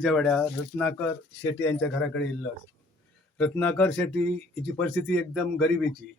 च्या वेळार रत्नाकर शेट्टी यांच्या घराकडे येयल्लो आसा. रत्नाकर शेट्टी हिची परिस्थिती एकदम गरिबीची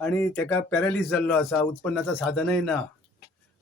आणि ताका पॅरालीस जाल्लो आसा, उत्पन्नाचं साधनही ना.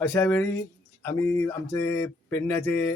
अशा वेळी आम्ही आमचे पेडण्याचे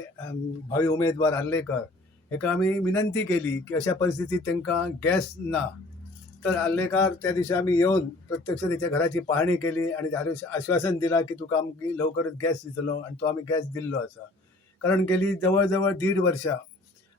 भावी उमेदवार आर्लेकर हेका आम्ही विनंती केली की अशा परिस्थितीत त्यांना गॅस ना. तर आर्लेकर त्या दिवशी आम्ही येऊन प्रत्यक्ष त्याच्या घराची पाहणी केली आणि आश्वासन दिला की तुका आमकी लवकरच गॅस दितलो आणि तो आम्ही गॅस दिल्लो आसा. कारण गेली जवळजवळ 1.5 वर्षा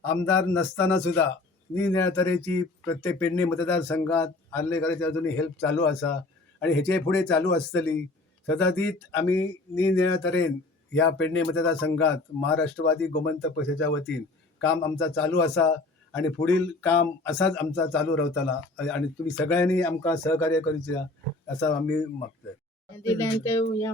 आमदार नसताना सुद्धा निरनिळ्या तरेची प्रत्येक पेडणे मतदारसंघात आर्लेकरांची अजूनही हेल्प चालू आसा आणि हेचे फुडें चालू आसतली. सदांच आम्ही निरनिळ्या तरेन ह्या पेडणे मतदारसंघात महाराष्ट्रवादी गोमंतक पक्षाच्या वतीन काम आमचा चालू आसा आणि पुढील काम असाच आमचा चालू रावतला आणि तुम्ही सगळ्यांनी आमकां सहकार्य करूचा असं आम्ही मागतोय. दिल्यान ते ह्या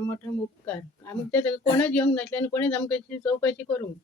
मोठा उपकार आमी ते कोणच येवंक नासले आणि कोणीच आमकां चौकशी करूंक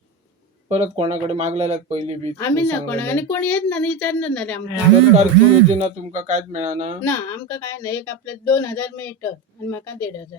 परत कोणाकडे मागलेल्यात पहिली बी आमी ना कोणाक आणि कोण येत ना विचारना ना रे आमकां सरकारची योजना तुमका कायच मिळाना. ना आमकां काय ना एक आपले 2,000 मेळटत आणि म्हाका 1,500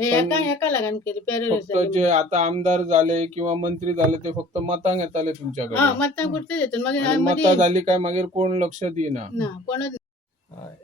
हे पण एका लागून केली पॅरलिस फक्त जे आता आमदार झाले किंवा मंत्री झाले ते फक्त मतांक येताले तुमच्याकडे हा मतां पुरते देतो आणि मागीर मता झाली काय मागीर कोण लक्ष दिना. ना कोणच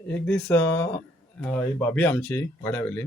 एक दीस ही भाभी आमची वाड्यावयली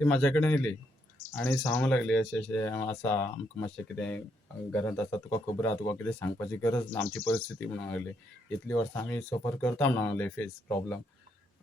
ती म्हाजे कडेन येयली आणि सांगूंक लागली अशें अशें आसा आमकां मातशें कितें घरांत आसा तुका खबर आहा तुका कितें सांगपाची गरज ना आमची परिस्थिती म्हणून लागली इतली वर्सां आमी सफर करता म्हणून लागले फेस प्रॉब्लम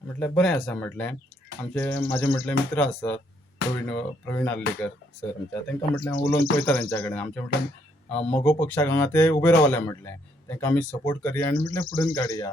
म्हटल्यार बरें आसा म्हटलें म्हाजे म्हटलें मित्र आसात प्रवीण आर्लेकर सर आमच्या तांकां म्हटलें हांव उलोवन पळयता तेंच्या कडेन आमचें म्हटलें मोगो पक्षाक हांगा ते उबे रावले म्हटलें तांकां आमी सपोर्ट करया आनी म्हटलें फुडें काडया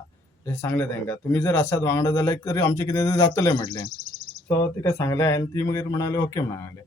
अशें सांगलें तांकां तुमी जर आसात वांगडा जाल्यार तरी आमचें कितें तरी जातलें म्हटलें. सो तिका सांगलें आनी ती मागीर म्हणाली ओके म्हणाले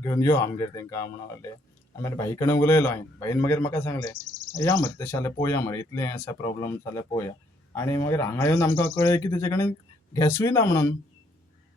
घेवन यो आमगेर तांकां म्हणून लागलें. मागीर भाई कडेन उलयलो हांवें भाईन मागीर म्हाका सांगलें या मरे तशें जाल्यार पळोवया मरे इतलें आसा प्रॉब्लम जाल्यार पळोवया आनी मागीर हांगा येवन आमकां कळ्ळें की तेजे कडेन गॅसूय ना म्हणून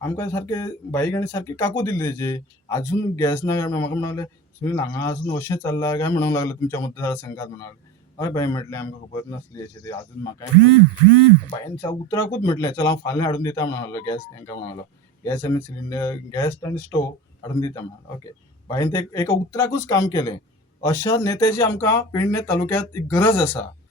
आमकां सारकें बाईक आनी सारकी काकू दिली तेजी आजून गॅस ना काय म्हाका म्हणाले सुनील हांगा आजून अशें चल्लां काय म्हणूंक लागलें तुमच्या मतदारसंघात म्हणून लागलें. हय बाई म्हटलें आमकां खबर नासली अशें ती आजून म्हाका बाईन उतराकूच म्हटलें चल हांव फाल्यां हाडून दिता म्हणून लागलो गॅस तांकां म्हणून लागलो गॅस आनी सिलिंडर गॅस आनी स्टोव हाडून दिता म्हणून ओके बाईन ते एका उतराकूच काम केलें. अशा नेत्याची आमकां पेडणे तालुक्यांत गरज आसा.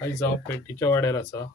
आयज हांव पेडणेच्या वाड्यार आसा.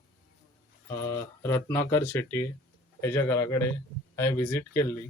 रत्नाकर शेट्टी हेज्या घरा कडेन हांवें विजीट केल्ली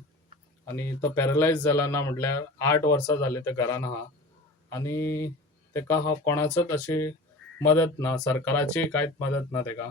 आनी तो पॅरलायज जाला ना म्हटल्यार 8 वर्सां जालीं ते घरान आहा आनी ताका कोणाचोच अशी मदत ना सरकाराची कांयच मदत ना ताका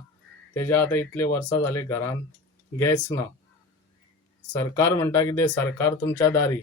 तेज्या आतां इतली वर्सां जालीं घरान गॅस ना. सरकार म्हणटा कितें सरकार तुमच्या दारी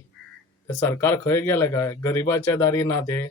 ते सरकार खंय गेलें काय गरिबाच्या दारी ना ते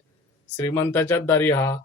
श्रीमंताच्याच दारी आहा.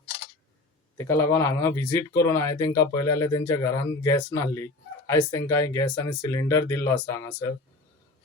ताका लागून हांगा विजीट करून हांवें तांकां पळयलें जाल्यार तेंच्या घरान गॅस नासली. आयज तांकां हांवें गॅस आनी सिलिंडर दिल्लो आसा हांगासर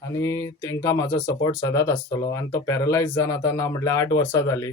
आनी तांकां म्हाजो सपोर्ट सदांच आसतलो आनी तो पॅरलायज जावन आतां ना म्हटल्यार 8 वर्सां जालीं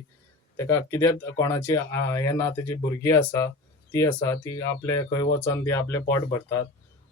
ताका कितेंच कोणाची हें ना तेजी भुरगीं आसा ती आपले खंय वचोन ती आपलें पोट भरतात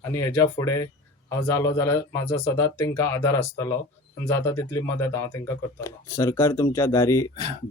आनी हेज्या फुडें हांव जालो जाल्यार म्हाजो सदांच तांकां आदार आसतलो आनी जाता तितली मदत हांव तांकां करतलो. सरकार तुमच्या दारी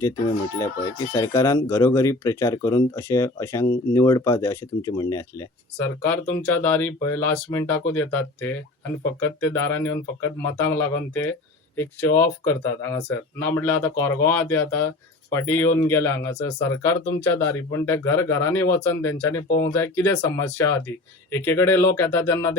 जे तुमी म्हटलें पळय की सरकारान घरोघरी प्रचार करून अशांक निवडपा जाय अशें तुमचें म्हणणें आसलें. सरकार तुमच्या दारी पळय लास्ट मिनटाकूच येतात ते आनी फकत ते दारान येवन फकत मतांक लागून ते एक शो ऑफ करतात हांगासर ना म्हटल्यार आतां कोरगांवां ते आतां फाटीं येवन गेल्या हांगासर सरकार तुमच्या दारी पूण त्या घरांनी वचोन तेंच्यांनी पळोवंक जाय कितें समस्या आहा ती एके कडेन लोक येता तेन्ना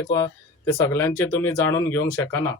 ते सगळ्यांचे तुमी जाणून घेवंक शकना.